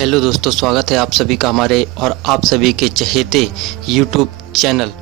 Hello दोस्तों, स्वागत है आप सभी का हमारे और आप सभी के चहेते यूट्यूब चैनल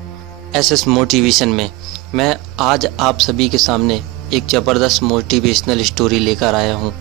एसएस मोटिवेशन में। मैं आज आप सभी के सामने एक ज़बरदस्त मोटिवेशनल स्टोरी लेकर आया हूँ।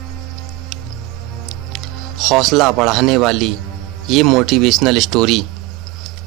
हौसला बढ़ाने वाली ये मोटिवेशनल स्टोरी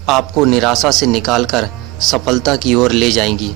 आपको निराशा से निकालकर सफलता की ओर ले जाएंगी।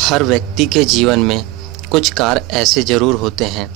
हर व्यक्ति के जीवन में कुछ कार्य ऐसे ज़रूर होते हैं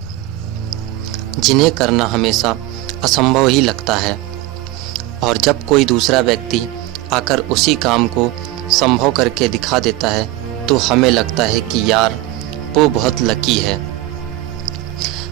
जिन्हें करना हमेशा असंभव ही लगता है, और जब कोई दूसरा व्यक्ति आकर उसी काम को संभव करके दिखा देता है तो हमें लगता है कि यार वो बहुत लकी है।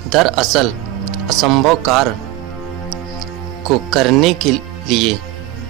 दरअसल असंभव कार्य को करने के लिए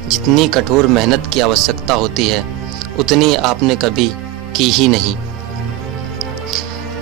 जितनी कठोर मेहनत की आवश्यकता होती है उतनी आपने कभी की ही नहीं।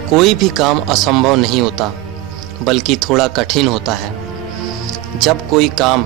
कोई भी काम असंभव नहीं होता बल्कि थोड़ा कठिन होता है। जब कोई काम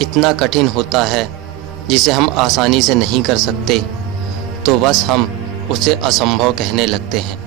इतना कठिन होता है जिसे हम आसानी से नहीं कर सकते तो बस हम उसे असंभव कहने लगते हैं।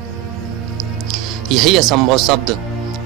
यही असंभव शब्द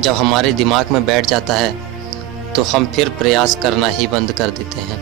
जब हमारे दिमाग में बैठ जाता है तो हम फिर प्रयास करना ही बंद कर देते हैं।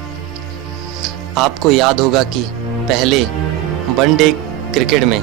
आपको याद होगा कि पहले वनडे क्रिकेट में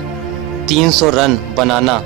300 रन बनाना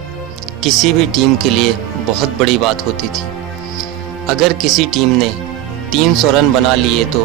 किसी भी टीम के लिए बहुत बड़ी बात होती थी। अगर किसी टीम ने 300 रन बना लिए तो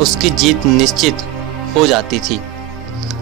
उसकी जीत निश्चित हो जाती थी,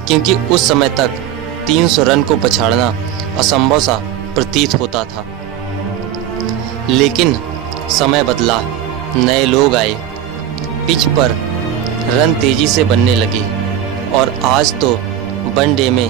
क्योंकि उस समय तक 300 रन को पछाड़ना असंभव सा प्रतीत होता था। लेकिन समय बदला, नए लोग आए, पिच पर रन तेजी से बनने लगे और आज तो वनडे में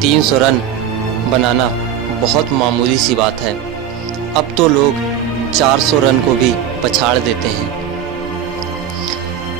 300 रन बनाना बहुत मामूली सी बात है। अब तो लोग 400 रन को भी पछाड़ देते हैं।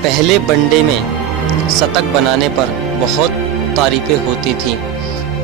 पहले वनडे में शतक बनाने पर बहुत तारीफें होती थीं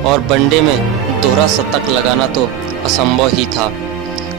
और वनडे में दोहरा शतक लगाना तो असंभव ही था,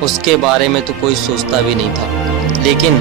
उसके बारे में तो कोई सोचता भी नहीं था। लेकिन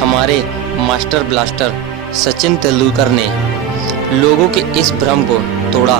हमारे मास्टर ब्लास्टर सचिन तेंदुलकर ने लोगों के इस भ्रम को तोड़ा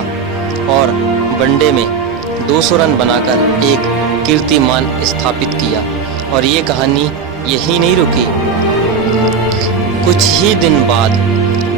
और वनडे में 200 रन बनाकर एक कीर्तिमान स्थापित किया। और ये कहानी यही नहीं रुकी। कुछ ही दिन बाद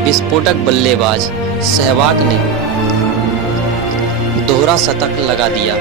विस्फोटक बल्लेबाज सहवाग ने दोहरा शतक लगा दिया।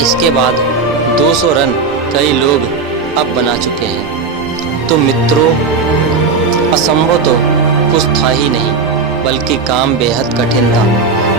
इसके बाद 200 रन कई लोग अब बना चुके हैं। तो मित्रों, असंभव तो कुछ था ही नहीं, बल्कि काम बेहद कठिन था,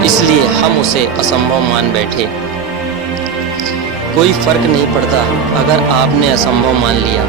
इसलिए हम उसे असंभव मान बैठे। कोई फर्क नहीं पड़ता अगर आपने असंभव मान लिया।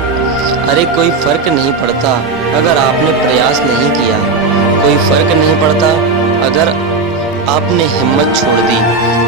अरे कोई फर्क नहीं पड़ता अगर आपने प्रयास नहीं किया। कोई फर्क नहीं पड़ता अगर आपने हिम्मत छोड़ दी।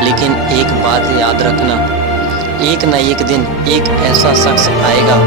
लेकिन एक बात याद रखना, एक न एक दिन एक ऐसा शख्स आएगा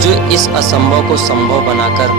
जो इस असंभव को संभव बनाकर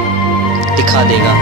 दिखा देगा,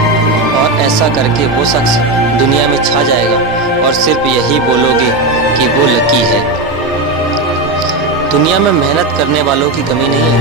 और ऐसा करके वो शख्स दुनिया में छा जाएगा और सिर्फ यही बोलोगे कि वो लकी है। दुनिया में मेहनत करने वालों की कमी नहीं है।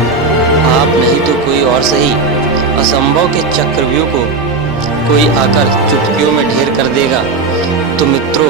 आप नहीं तो कोई और सही, असंभव के चक्रव्यूह को कोई आकर चुटकियों में ढेर कर देगा। तो मित्रों,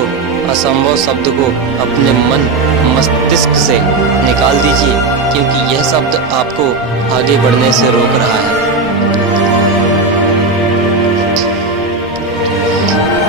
असंभव शब्द को अपने मन मस्तिष्क से निकाल दीजिए, क्योंकि यह शब्द आपको आगे बढ़ने से रोक रहा है।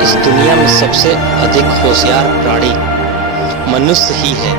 इस दुनिया में सबसे अधिक होशियार प्राणी मनुष्य ही है।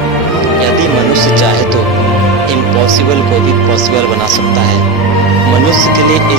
यदि मनुष्य चाहे तो इम्पॉसिबल को भी पॉसिबल बना सकता है। मनुष्य के लिए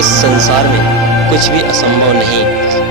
इस संसार में कुछ भी असंभव नहीं,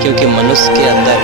क्योंकि मनुष्य के अंदर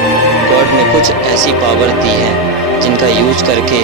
गॉड ने कुछ ऐसी पावर दी है जिनका यूज करके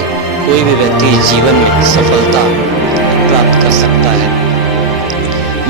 कोई भी व्यक्ति जीवन में सफलता प्राप्त कर सकता है।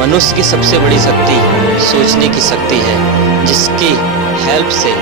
मनुष्य की सबसे बड़ी शक्ति सोचने की शक्ति है, जिसकी हेल्प से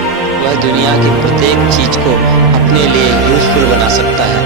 वह दुनिया की प्रत्येक चीज को अपने लिए यूजफुल बना सकता है।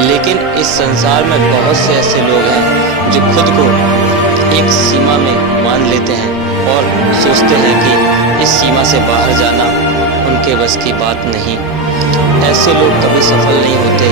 लेकिन इस संसार में बहुत से ऐसे लोग हैं जो खुद को एक सीमा में मान लेते हैं और सोचते हैं कि इस सीमा से बाहर जाना उनके बस की बात नहीं। ऐसे लोग कभी सफल नहीं होते,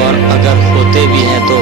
और अगर होते भी हैं तो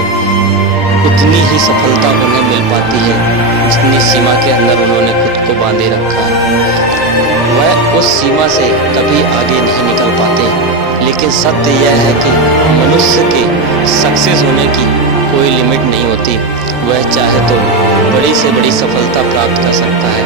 उतनी ही सफलता उन्हें मिल पाती है जितनी सीमा के अंदर उन्होंने खुद को बांधे रखा है। वह उस सीमा से कभी आगे नहीं निकल पाते। लेकिन सत्य यह है कि मनुष्य के सक्सेस होने की कोई लिमिट नहीं होती। वह चाहे तो बड़ी से बड़ी सफलता प्राप्त कर सकता है,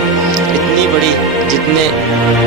इतनी बड़ी जितने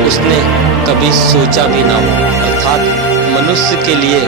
उसने कभी सोचा भी ना हो। अर्थात मनुष्य के लिए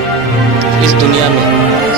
इस दुनिया में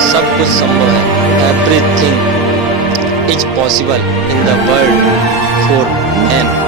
सब कुछ संभव है। Everything is possible in the world for man.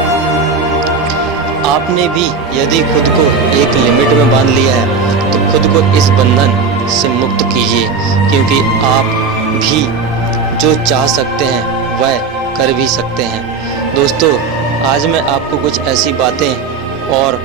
आपने भी यदि खुद को एक लिमिट में बांध लिया है तो खुद को इस बंधन से मुक्त कीजिए, क्योंकि आप भी जो चाह सकते हैं वह कर भी सकते हैं। दोस्तों, आज मैं आपको कुछ ऐसी बातें और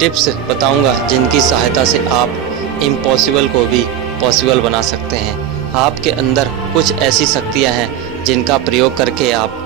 टिप्स बताऊंगा जिनकी सहायता से आप इम्पॉसिबल को भी पॉसिबल बना सकते हैं। आपके अंदर कुछ ऐसी शक्तियां हैं जिनका प्रयोग करके आप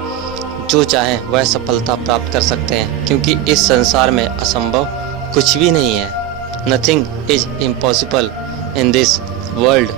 जो चाहें वह सफलता प्राप्त कर सकते हैं, क्योंकि इस संसार में असंभव कुछ भी नहीं है। Nothing is impossible in this world.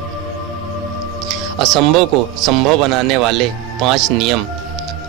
असंभव को संभव बनाने वाले 5 नियम।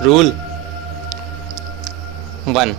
रूल 1,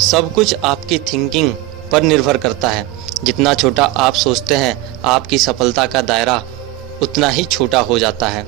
सब कुछ आपकी थिंकिंग पर निर्भर करता है। जितना छोटा आप सोचते हैं, आपकी सफलता का दायरा उतना ही छोटा हो जाता है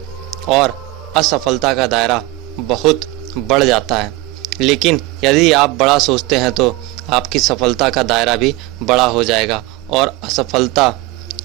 और असफलता का दायरा बहुत बढ़ जाता है। लेकिन यदि आप बड़ा सोचते हैं तो आपकी सफलता का दायरा भी बड़ा हो जाएगा और असफलता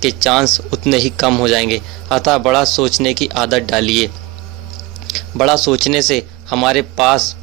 के चांस उतने ही कम हो जाएंगे। अतः बड़ा सोचने की आदत डालिए। बड़ा सोचने से हमारे पास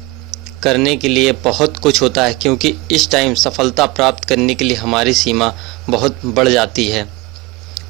करने के लिए बहुत कुछ होता है, क्योंकि इस टाइम सफलता प्राप्त करने के लिए हमारी सीमा बहुत बढ़ जाती है।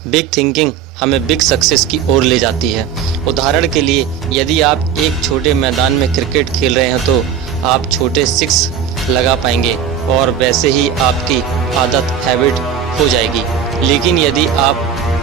बिग थिंकिंग हमें बिग सक्सेस की ओर ले जाती है। उदाहरण के लिए, यदि आप एक छोटे मैदान में क्रिकेट खेल रहे हैं तो आप छोटे 6 लगा पाएंगे और वैसे ही आपकी आदत हैबिट हो जाएगी। लेकिन यदि आप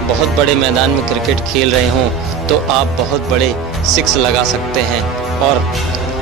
बहुत बड़े मैदान में क्रिकेट खेल रहे हों तो आप बहुत बड़े 6 लगा सकते हैं और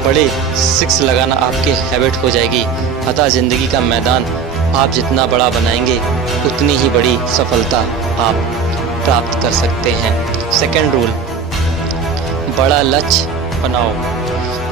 बड़े 6 लगाना आपकी हैबिट हो जाएगी। अतः ज़िंदगी का मैदान आप जितना बड़ा बनाएंगे उतनी ही बड़ी सफलता आप प्राप्त कर सकते हैं। सेकंड रूल, बड़ा लक्ष्य बनाओ।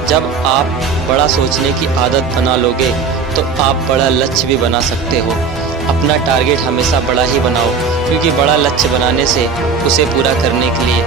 जब आप बड़ा सोचने की आदत बना लोगे तो आप बड़ा लक्ष्य भी बना सकते हो। अपना टारगेट हमेशा बड़ा ही बनाओ, क्योंकि बड़ा लक्ष्य बनाने से उसे पूरा करने के लिए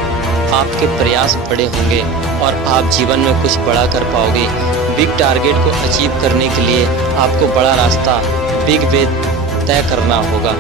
आपके प्रयास बड़े होंगे और आप जीवन में कुछ बड़ा कर पाओगे। बिग टारगेट को अचीव करने के लिए आपको बड़ा रास्ता, बिग वे तय करना होगा।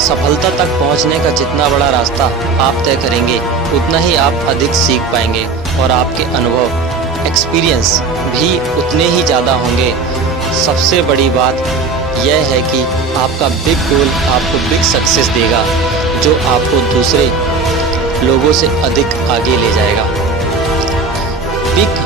सफलता तक पहुंचने का जितना बड़ा रास्ता आप तय करेंगे उतना ही आप अधिक सीख पाएंगे और आपके अनुभव, एक्सपीरियंस भी उतने ही ज़्यादा होंगे। सबसे बड़ी बात यह है कि आपका बिग गोल आपको बिग सक्सेस देगा, जो आपको दूसरे लोगों से अधिक आगे ले जाएगा। बिग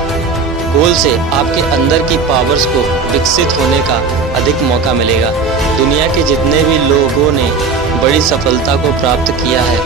गोल से आपके अंदर की पावर्स को विकसित होने का अधिक मौका मिलेगा। दुनिया के जितने भी लोगों ने बड़ी सफलता को प्राप्त किया है,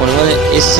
उन्होंने इस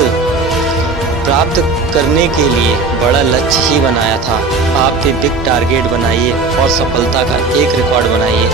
प्राप्त करने के लिए बड़ा लक्ष्य ही बनाया था। आप भी बिग टारगेट बनाइए और सफलता का एक रिकॉर्ड बनाइए,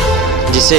जिसे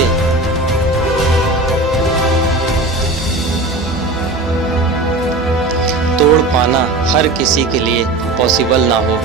तोड़ पाना हर किसी के लिए पॉसिबल ना हो।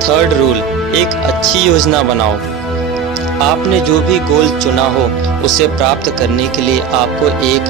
थर्ड रूल, एक अच्छी योजना बनाओ। आपने जो भी गोल चुना हो उसे प्राप्त करने के लिए आपको एक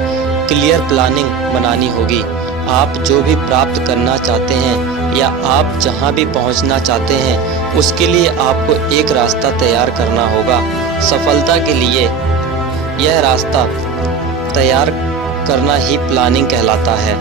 क्लियर प्लानिंग बनानी होगी। आप जो भी प्राप्त करना चाहते हैं या आप जहां भी पहुंचना चाहते हैं, उसके लिए आपको एक रास्ता तैयार करना होगा। सफलता के लिए यह रास्ता तैयार करना ही प्लानिंग कहलाता है।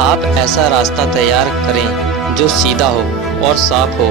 आप ऐसा रास्ता तैयार करें जो सीधा हो और साफ हो।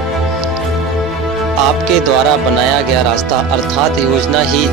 आपके द्वारा बनाया गया रास्ता अर्थात योजना ही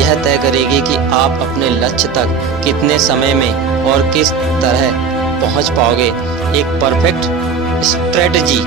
यह तय करेगी कि आप अपने लक्ष्य तक कितने समय में और किस तरह पहुंच पाओगे। एक परफेक्ट स्ट्रेटजी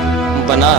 बना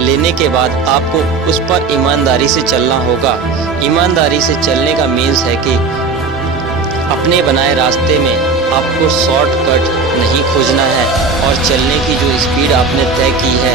लेने के बाद आपको उस पर ईमानदारी से चलना होगा। ईमानदारी से चलने का मीन्स है कि अपने बनाए रास्ते में आपको शॉर्टकट नहीं खोजना है और चलने की जो स्पीड आपने तय की है,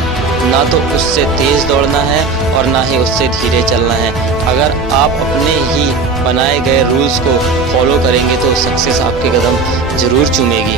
ना तो उससे तेज़ दौड़ना है और ना ही उससे धीरे चलना है। अगर आप अपने ही बनाए गए रूल्स को फॉलो करेंगे तो सक्सेस आपके कदम जरूर चूमेगी।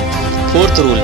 फोर्थ रूल,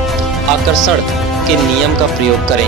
आकर्षण के नियम का प्रयोग करें।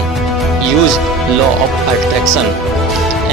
Use law of attraction.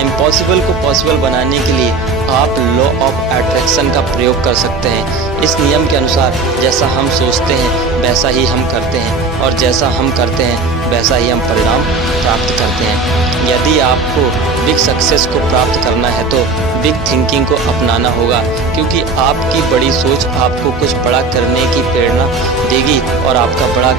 Impossible को पॉसिबल बनाने के लिए आप लॉ ऑफ अट्रैक्शन का प्रयोग कर सकते हैं। इस नियम के अनुसार जैसा हम सोचते हैं वैसा ही हम करते हैं और जैसा हम करते हैं वैसा ही हम परिणाम प्राप्त करते हैं। यदि आपको बिग सक्सेस को प्राप्त करना है तो बिग थिंकिंग को अपनाना होगा, क्योंकि आपकी बड़ी सोच आपको कुछ बड़ा करने की प्रेरणा देगी और आपका बड़ा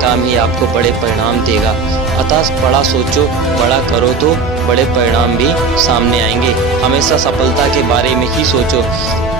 काम ही आपको बड़े परिणाम देगा। अतः बड़ा सोचो, बड़ा करो तो बड़े परिणाम भी सामने आएंगे। हमेशा सफलता के बारे में ही सोचो।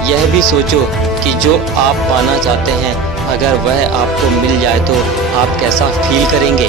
यह भी सोचो कि जो आप पाना चाहते हैं अगर वह आपको मिल जाए तो आप कैसा फील करेंगे।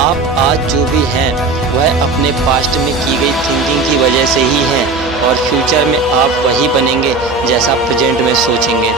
आप आज जो भी हैं वह अपने पास्ट में की गई थिंकिंग की वजह से ही हैं और फ्यूचर में आप वही बनेंगे जैसा प्रेजेंट में सोचेंगे।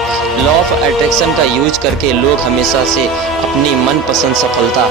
लॉ ऑफ अट्रैक्शन का यूज करके लोग हमेशा से अपनी मनपसंद सफलता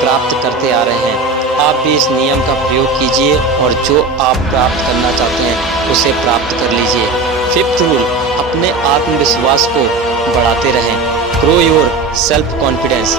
प्राप्त करते आ रहे हैं। आप भी इस नियम का प्रयोग कीजिए और जो आप प्राप्त करना चाहते हैं उसे प्राप्त कर लीजिए। फिफ्थ रूल, अपने आत्मविश्वास को बढ़ाते रहें। Grow your self confidence.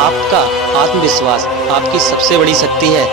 आपका आत्मविश्वास आपकी सबसे बड़ी शक्ति है।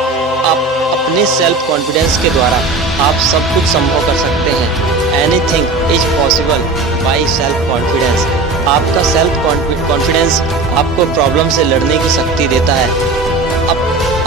आप अपने सेल्फ कॉन्फिडेंस के द्वारा आप सब कुछ संभव कर सकते हैं। Anything is possible by self confidence. आपका सेल्फ कॉन्फिडेंस आपको प्रॉब्लम से लड़ने की शक्ति देता है। अब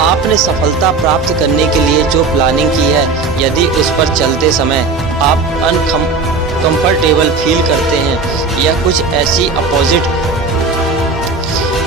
आपने सफलता प्राप्त करने के लिए जो प्लानिंग की है, यदि उस पर चलते समय आप अनकंफर्टेबल फील करते हैं या कुछ ऐसी अपोजिट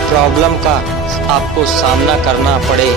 प्रॉब्लम का आपको सामना करना पड़े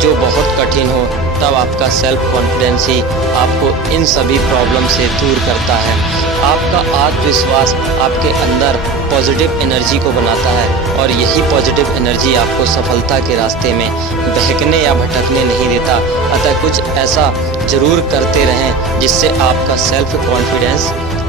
जो बहुत कठिन हो, तब आपका सेल्फ कॉन्फिडेंस ही आपको इन सभी प्रॉब्लम से दूर करता है। आपका आत्मविश्वास आपके अंदर पॉजिटिव एनर्जी को बनाता है और यही पॉजिटिव एनर्जी आपको सफलता के रास्ते में बहकने या भटकने नहीं देता। अतः कुछ ऐसा जरूर करते रहें जिससे आपका सेल्फ कॉन्फिडेंस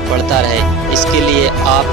बढ़ता रहे। इसके लिए आप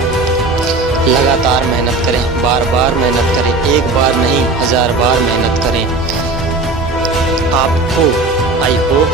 लगातार मेहनत करें, बार बार मेहनत करें, एक बार नहीं 1000 बार मेहनत करें। आपको आई होप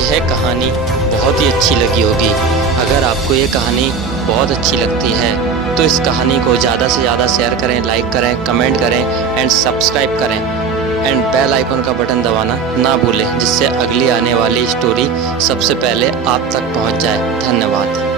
यह कहानी बहुत ही अच्छी लगी होगी। अगर आपको ये कहानी बहुत अच्छी लगती है तो इस कहानी को ज़्यादा से ज़्यादा शेयर करें, लाइक करें, कमेंट करें एंड सब्सक्राइब करें एंड बेल आइकन का बटन दबाना ना भूलें, जिससे अगली आने वाली स्टोरी सबसे पहले आप तक पहुंच जाए। धन्यवाद।